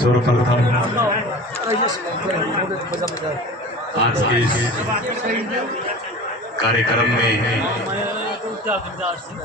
सर्वप्रथम आज के इस कार्यक्रम में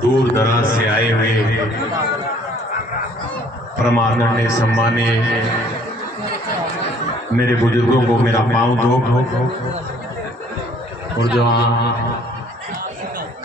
दूर दराज से आए हुए परमानंद सम्मानीय मेरे बुजुर्गों को मेरा पाँव धो और जो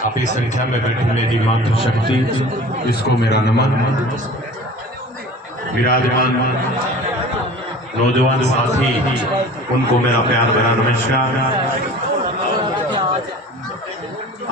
काफी संख्या में बैठी मेरी मातृशक्ति इसको मेरा नमन। विराजमान नौजवान साथी उनको मेरा प्यार भरा नमस्कार।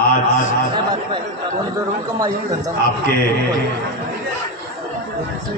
आज आपके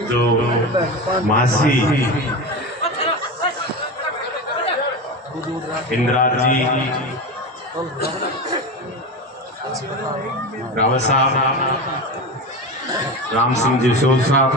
जो मासी इंदिरा जी, रावत साहब, राम सिंह जी सोल साहब,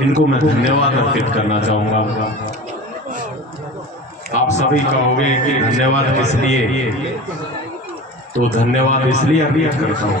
इनको मैं धन्यवाद अर्पित करना चाहूँगा। आप सभी कहोगे कि धन्यवाद किस लिए, तो धन्यवाद इसलिए अर्पित करता हूँ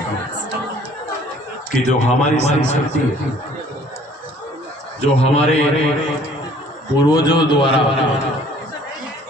कि जो हमारी संस्कृति है, जो हमारे पूर्वजों द्वारा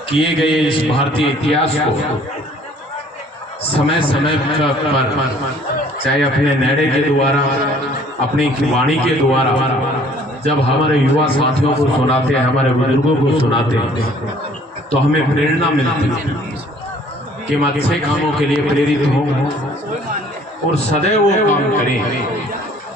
किए गए इस भारतीय इतिहास को समय समय पर चाहे अपने नेड़े के द्वारा, अपनी वाणी के द्वारा जब हमारे युवा साथियों को सुनाते हैं, हमारे बुजुर्गों को सुनाते हैं, तो हमें प्रेरणा मिलती है कि हम अच्छे कामों के लिए प्रेरित हों और सदैव वो काम करें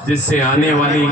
जिससे आने वाली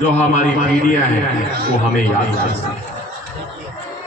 जो हमारी पीढ़ियां हैं वो हमें याद कर सकें।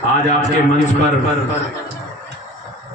आज आपके मंच पर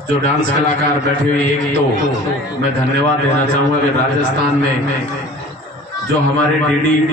जो डांस कलाकार बैठे हुए, एक तो मैं धन्यवाद देना चाहूँगा कि राजस्थान में जो हमारे DD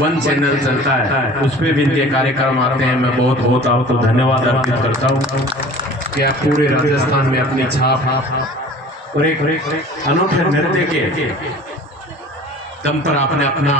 1 चैनल चलता है उस पर भी इनके कार्यक्रम आते हैं। मैं बहुत आपको धन्यवाद अर्पित करता हूँ कि आप पूरे राजस्थान में अपनी छाप और एक अनूठे नृत्य के दम पर आपने अपना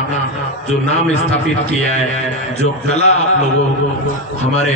जो नाम स्थापित किया है, जो कला आप लोगों को हमारे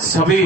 सभी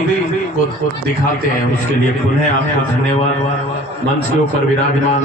को दिखाते हैं, उसके लिए पुनः आपको धन्यवाद। मंच के ऊपर विराजमान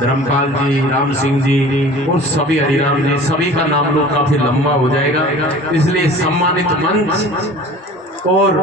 धर्मपाल जी, राम सिंह जी और सभी हरिराम जी, सभी का नाम लोग काफी लंबा हो जाएगा, इसलिए सम्मानित मंच। और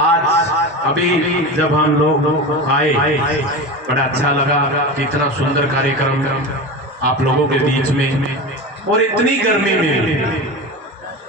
आज अभी जब हम लोग आए बड़ा अच्छा लगा, इतना सुंदर कार्यक्रम आप लोगों के बीच में, और इतनी गर्मी में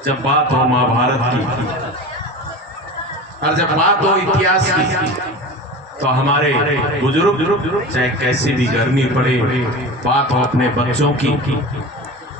जब बात हो महाभारत की और जब बात हो इतिहास की, तो हमारे बुजुर्ग चाहे कैसी भी गर्मी पड़े, बात हो अपने बच्चों की,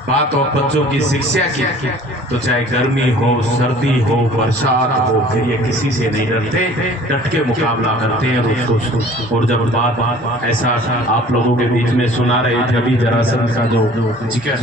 बात हो बच्चों की शिक्षा की, तो चाहे गर्मी हो, सर्दी हो, बरसात हो, फिर ये किसी से नहीं डरते, डट के मुकाबला करते हैं उसको। और जब बात ऐसा आप लोगों के बीच में सुना रहे थे अभी जरासंध का जो जिक्र,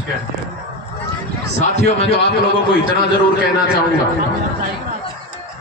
साथियों मैं तो आप लोगों को इतना जरूर कहना चाहूंगा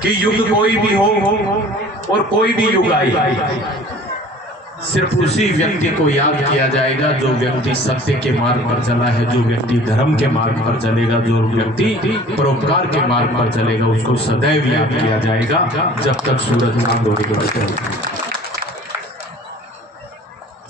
कि युग कोई भी हो और कोई भी युग आए, सिर्फ उसी व्यक्ति को याद किया जाएगा जो व्यक्ति सत्य के मार्ग पर चला है, जो व्यक्ति धर्म के मार्ग पर चलेगा, जो व्यक्ति परोपकार के मार्ग पर चलेगा, उसको सदैव याद किया जाएगा जब तक सूरज चांद होने के बाद।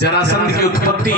जरासंध की उत्पत्ति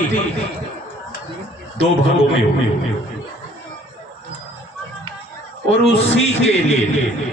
2 भागों में हुई और उसी के लिए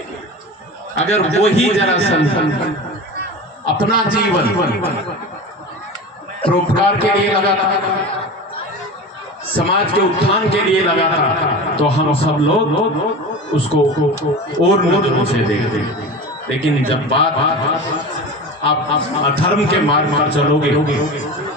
अगर वही जरासंध अपना जीवन परोपकार के लिए लगाता, समाज के उत्थान के लिए लगाता, तो हम सब लोग उसको और नजरों से देखते। लेकिन जब बात आप अधर्म के मार्ग पर चलोगे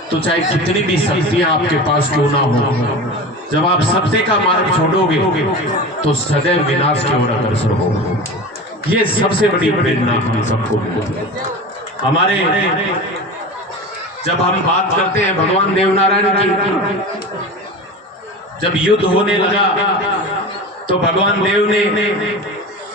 तो चाहे कितनी भी शक्तियां आपके पास क्यों ना हो, जब आप सत्य का मार्ग छोड़ोगे तो सदैव विनाश की ओर अग्रसर होगे। ये सबसे बड़ी प्रेरणा हम सबको। हमारे जब हम बात करते हैं भगवान देवनारायण की, जब युद्ध होने लगा तो भगवान देव ने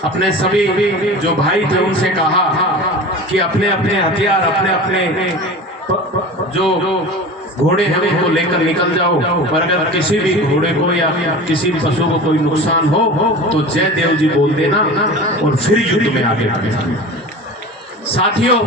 अपने सभी जो भाई थे उनसे कहा कि अपने अपने हथियार, अपने अपने जो घोड़े हैं उनको लेकर निकल जाओ, और अगर किसी भी घोड़े को या किसी पशु को कोई नुकसान हो तो जय देव जी बोल देना और फिर युद्ध में आगे बढ़ना। साथियों,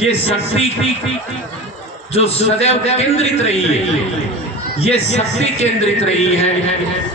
ये शक्ति जो सदैव केंद्रित रही है, ये शक्ति केंद्रित रही है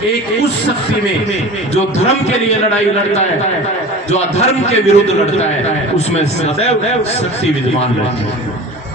एक उस शक्ति में जो धर्म के लिए लड़ाई लड़ता है, जो अधर्म के विरुद्ध लड़ता है, उसमें सदैव शक्ति विद्यमान रहती है।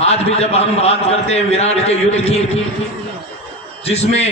आज भी जब हम बात करते हैं विराट के युद्ध की, जिसमें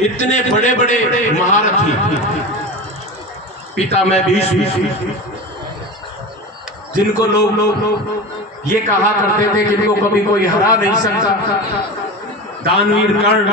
इतने बड़े बड़े महारथी पितामह भीष्म, जिनको लोग ये कहा करते थे कि इनको कभी कोई हरा नहीं सकता, दानवीर कर्ण,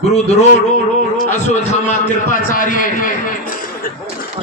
गुरु द्रोण, अश्वत्थामा, कृपाचार्य,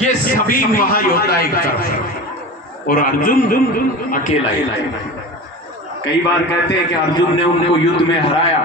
ये सभी महायोद्धा एक तरफ और अर्जुन अकेला ही। कई बार कहते हैं कि अर्जुन ने उनको युद्ध में हराया।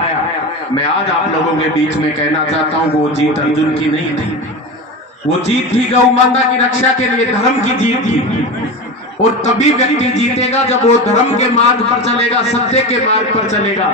मैं आज आप लोगों के बीच में कहना चाहता हूं वो जीत अर्जुन की नहीं थी, वो जीत थी गौ माता की रक्षा के लिए, धर्म की जीत थी। और तभी व्यक्ति जीतेगा जब वो धर्म के मार्ग पर चलेगा, सत्य के मार्ग पर चलेगा।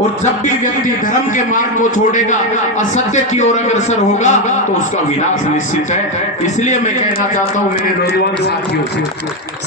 और जब भी व्यक्ति धर्म के मार्ग को छोड़ेगा, असत्य की ओर अग्रसर होगा, तो उसका विनाश निश्चित है। इसलिए मैं कहना चाहता हूं मेरे नौजवान साथियों से,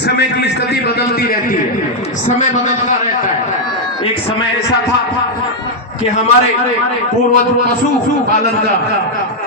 समय की स्थिति बदलती रहती है, समय बदलता रहता है। एक समय ऐसा था कि हमारे पूर्वज पशु पालन का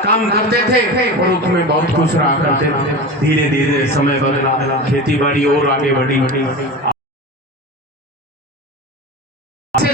काम करते थे और उसमें बहुत खुश रहा करते थे। धीरे धीरे समय बदला, खेती बाड़ी और आगे बढ़ी,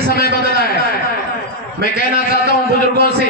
समय बदला है। मैं कहना चाहता हूं बुजुर्गों से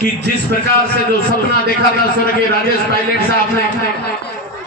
कि जिस प्रकार से जो सपना देखा था स्वर्गीय राजेश पायलट साहब ने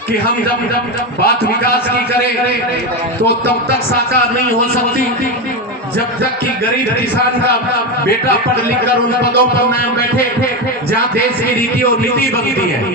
कि हम जब बात विकास की करें तो तब तक साकार नहीं हो सकती जब तक कि गरीब किसान का बेटा पढ़ लिख कर उन पदों पर न बैठे जहां देश की रीति और नीति बनती है।